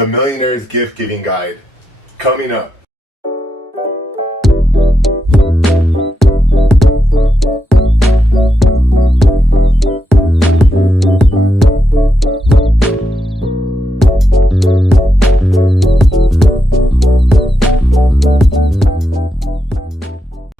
The Millionaires Gift Giving Guide, coming up.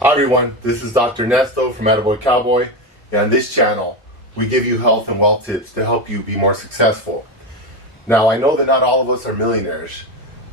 Hi everyone, this is Dr. Ernesto from AttaBoyCowBoy, and on this channel we give you health and wealth tips to help you be more successful. Now I know that not all of us are millionaires,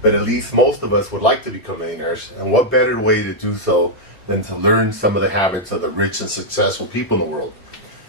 but at least most of us would like to become millionaires, and what better way to do so than to learn some of the habits of the rich and successful people in the world.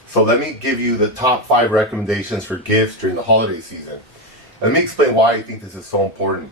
So let me give you the top 5 recommendations for gifts during the holiday season. Let me explain why I think this is so important.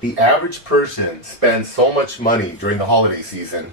The average person spends so much money during the holiday season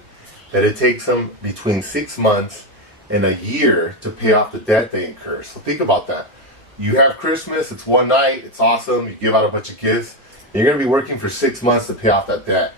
that it takes them between 6 months and a year to pay off the debt they incur. So think about that. You have Christmas, it's one night, it's awesome, you give out a bunch of gifts, and you're going to be working for 6 months to pay off that debt.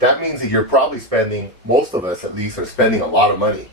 That means that you're probably spending, most of us at least, are spending a lot of money.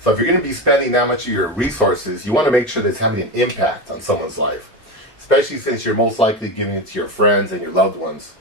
So if you're going to be spending that much of your resources, you want to make sure that it's having an impact on someone's life, especially since you're most likely giving it to your friends and your loved ones.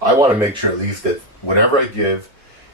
I want to make sure at least that whatever I give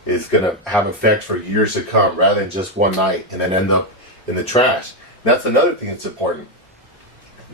is going to have effects for years to come, rather than just one night and then end up in the trash. That's another thing that's important.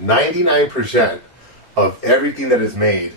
99% of everything that is made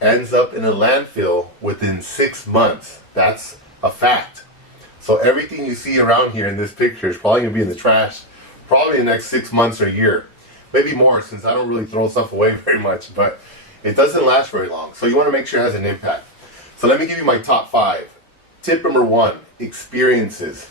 ends up in a landfill within 6 months. That's a fact. So everything you see around here in this picture is probably going to be in the trash probably in the next 6 months or a year. Maybe more, since I don't really throw stuff away very much, but it doesn't last very long. So you want to make sure it has an impact. So let me give you my top 5. Tip number 1, experiences.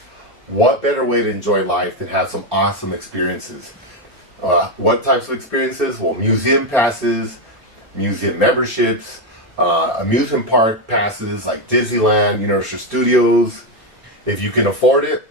What better way to enjoy life than have some awesome experiences? What types of experiences? Well, museum passes, museum memberships, amusement park passes like Disneyland, Universal Studios. If you can afford it,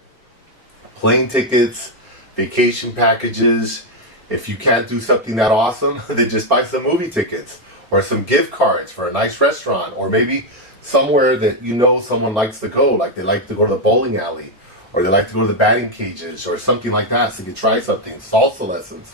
plane tickets, vacation packages. If you can't do something that awesome, then just buy some movie tickets or some gift cards for a nice restaurant, or maybe somewhere that you know someone likes to go, like they like to go to the bowling alley, or they like to go to the batting cages, or something like that, so you can try something. Salsa lessons.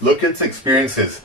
Look into experiences.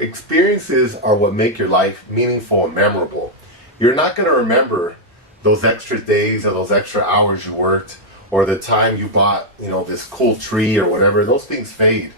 Experiences are what make your life meaningful and memorable. You're not going to remember those extra days or those extra hours you worked, or the time you bought, this cool tree or whatever. Those things fade.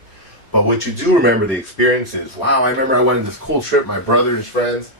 But what you do remember, the experiences. Wow, I remember I went on this cool trip, my brother and his friends,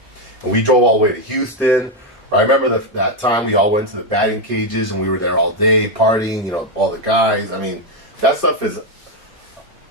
and we drove all the way to Houston. I remember that time we all went to the batting cages and we were there all day partying, all the guys. I mean, that stuff is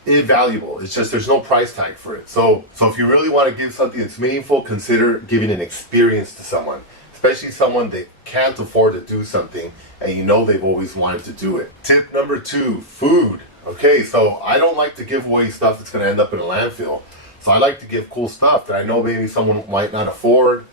invaluable. It's just there's no price tag for it. So if you really want to give something that's meaningful, consider giving an experience to someone, especially someone that can't afford to do something and they've always wanted to do it. Tip number 2, food. Okay, so I don't like to give away stuff that's going to end up in a landfill. So I like to give cool stuff that I know maybe someone might not afford,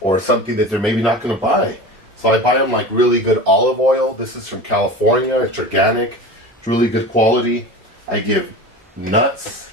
or something that they're maybe not going to buy. So I buy them like really good olive oil. This is from California. It's organic. It's really good quality. I give nuts,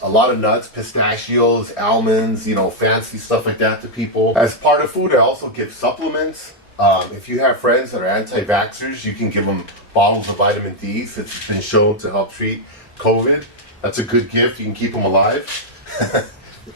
a lot of nuts, pistachios, almonds, fancy stuff like that to people. As part of food, I also give supplements. If you have friends that are anti-vaxxers, you can give them bottles of vitamin D, since it's been shown to help treat COVID. That's a good gift. You can keep them alive.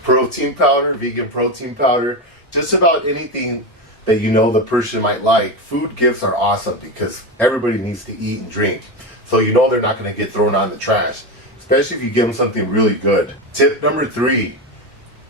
Protein powder, vegan protein powder. Just about anything that the person might like. Food gifts are awesome because everybody needs to eat and drink. So they're not going to get thrown out in the trash, especially if you give them something really good. Tip number 3,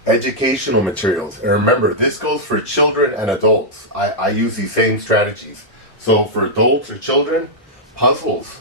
educational materials. And remember, this goes for children and adults. I use these same strategies. So for adults or children, puzzles,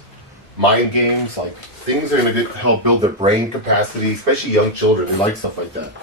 mind games, like things that are going to help build their brain capacity, especially young children. They like stuff like that.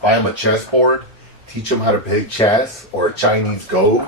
Buy them a chessboard. Teach them how to play chess or Chinese Go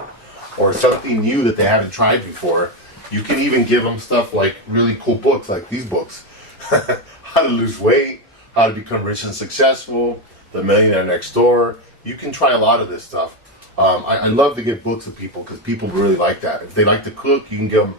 or something new that they haven't tried before. You can even give them stuff like really cool books like these books. How to lose weight, how to become rich and successful, The Millionaire Next Door. You can try a lot of this stuff. I love to give books to people because people really like that. If they like to cook, you can give them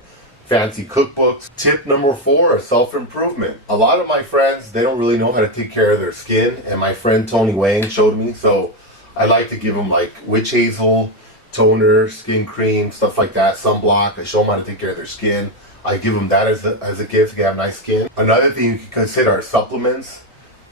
fancy cookbooks. Tip number 4, self-improvement. A lot of my friends, they don't really know how to take care of their skin, and my friend Tony Wang showed me, so I like to give them like witch hazel, toner, skin cream, stuff like that, sunblock. I show them how to take care of their skin. I give them that as a gift to have nice skin. Another thing you can consider are supplements.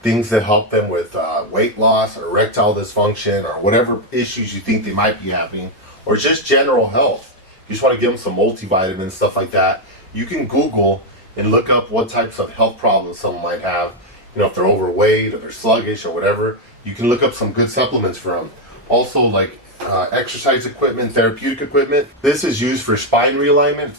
things that help them with weight loss or erectile dysfunction or whatever issues you think they might be having, or just general health. You just want to give them some multivitamins, stuff like that. You can Google and look up what types of health problems someone might have. You know, if they're overweight or they're sluggish or whatever, you can look up some good supplements for them. Also, like exercise equipment, therapeutic equipment. This is used for spine realignment. It's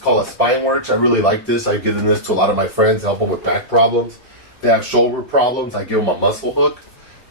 called a SpineWorks. I really like this. I've given this to a lot of my friends to help them with back problems. They have shoulder problems. I give them a muscle hook.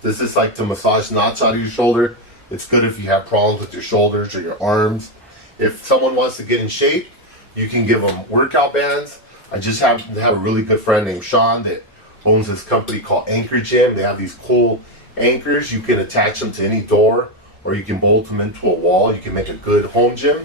This is like to massage knots out of your shoulder. It's good if you have problems with your shoulders or your arms. If someone wants to get in shape, you can give them workout bands. I just happen to have a really good friend named Sean that owns this company called Anchor Gym. They have these cool anchors. You can attach them to any door, or you can bolt them into a wall. You can make a good home gym.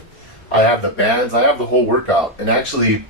I have the bands. I have the whole workout. And actually,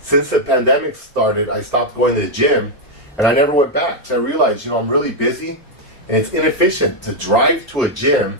since the pandemic started, I stopped going to the gym, and I never went back. So I realized, you know, I'm really busy, and it's inefficient to drive to a gym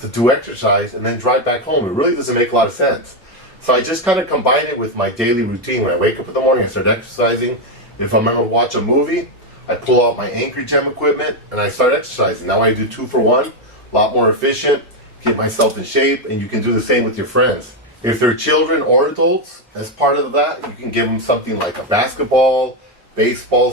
to do exercise and then drive back home. It really doesn't make a lot of sense. So I just kind of combine it with my daily routine. When I wake up in the morning, I start exercising. If I'm going to watch a movie, I pull out my Anchor Gym equipment and I start exercising. Now I do 2 for 1, a lot more efficient, get myself in shape, and you can do the same with your friends. If they're children or adults, as part of that, you can give them something like a basketball, baseball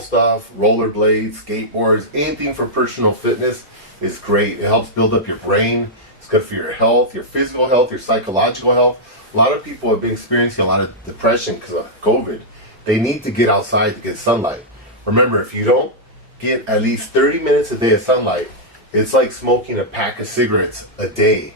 stuff, rollerblades, skateboards, anything for personal fitness is great. It helps build up your brain. It's good for your health, your physical health, your psychological health. A lot of people have been experiencing a lot of depression because of COVID. They need to get outside to get sunlight. Remember, if you don't get at least 30 minutes a day of sunlight, it's like smoking a pack of cigarettes a day.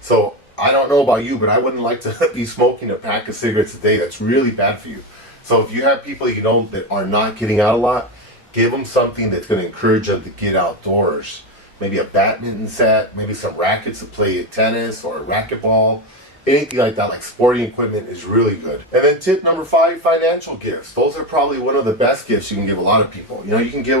So I don't know about you, but I wouldn't like to be smoking a pack of cigarettes a day. That's really bad for you. So if you have people you know that are not getting out a lot, give them something that's going to encourage them to get outdoors. Maybe a badminton set, maybe some rackets to play tennis or racquetball. Anything like that, like sporting equipment, is really good. And then tip number 5, financial gifts. Those are probably one of the best gifts you can give a lot of people. You know, you can give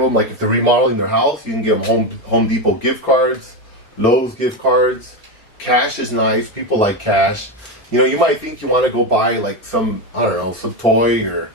them, like if they're remodeling their house, you can give them Home Depot gift cards, Lowe's gift cards. Cash is nice. People like cash. You know, you might think you want to go buy like some, I don't know, some toy or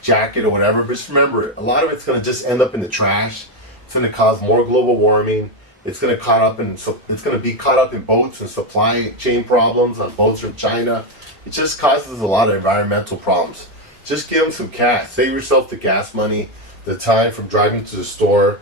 jacket or whatever, but just remember, a lot of it's going to just end up in the trash. It's going to cause more global warming. It's going to be caught up in boats and supply chain problems on boats from China. It just causes a lot of environmental problems. Just give them some cash. Save yourself the gas money, the time from driving to the store.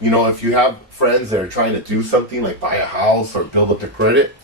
You know, if you have friends that are trying to do something like buy a house or build up their credit,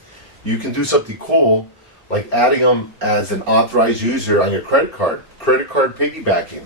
you can do something cool like adding them as an authorized user on your credit card piggybacking.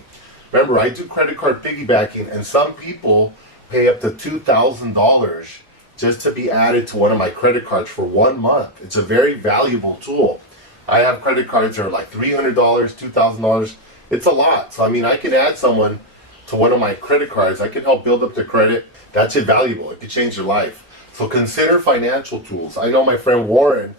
Remember, I do credit card piggybacking, and some people pay up to $2,000 just to be added to one of my credit cards for 1 month. It's a very valuable tool. I have credit cards that are like $300, $2,000. It's a lot. So I mean, I can add someone to one of my credit cards. I can help build up their credit. That's invaluable. It could change your life. So consider financial tools. I know my friend Warren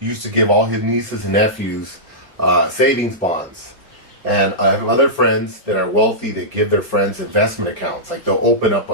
used to give all his nieces and nephews savings bonds. And I have other friends that are wealthy that give their friends investment accounts. Like they'll open up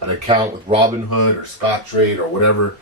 an account with Robinhood or Scottrade or whatever,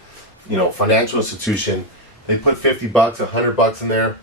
you know, financial institution. They put $50, $100 in there,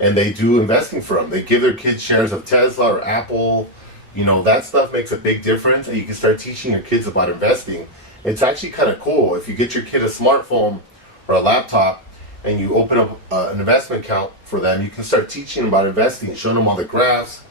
and they do investing for them. They give their kids shares of Tesla or Apple. You know, that stuff makes a big difference, and you can start teaching your kids about investing. It's actually kind of cool. If you get your kid a smartphone or a laptop and you open up an investment account for them, you can start teaching them about investing, showing them all the graphs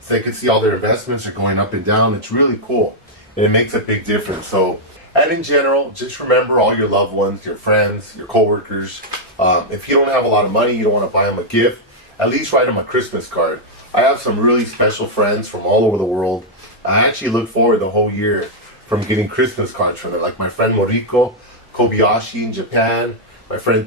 so they can see all their investments are going up and down. It's really cool, and it makes a big difference. So, and in general, just remember all your loved ones, your friends, your coworkers. If you don't have a lot of money, you don't want to buy them a gift, at least write them a Christmas card. I have some really special friends from all over the world. I actually look forward the whole year from getting Christmas cards from them, like my friend Moriko Kobayashi in Japan, my friend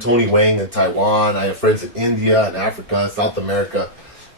Tony Wang in Taiwan. I have friends in India and Africa, South America,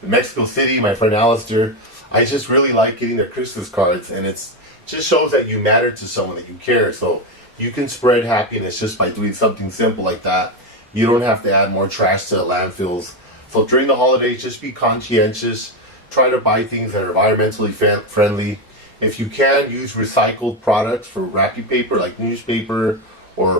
in Mexico City, my friend Alistair. I just really like getting their Christmas cards, and it's just shows that you matter to someone, that you care. So you can spread happiness just by doing something simple like that. You don't have to add more trash to landfills. So during the holidays, just be conscientious. Try to buy things that are environmentally friendly. If you can, use recycled products for wrapping paper, like newspaper or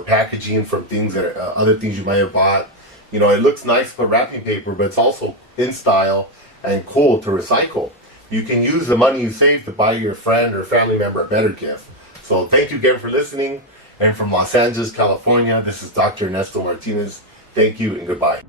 packaging from things that are, other things you might have bought. You know, it looks nice for wrapping paper, but it's also in style and cool to recycle. You can use the money you save to buy your friend or family member a better gift. So thank you again for listening. And from Los Angeles, California, this is Dr. Ernesto Martinez. Thank you and goodbye.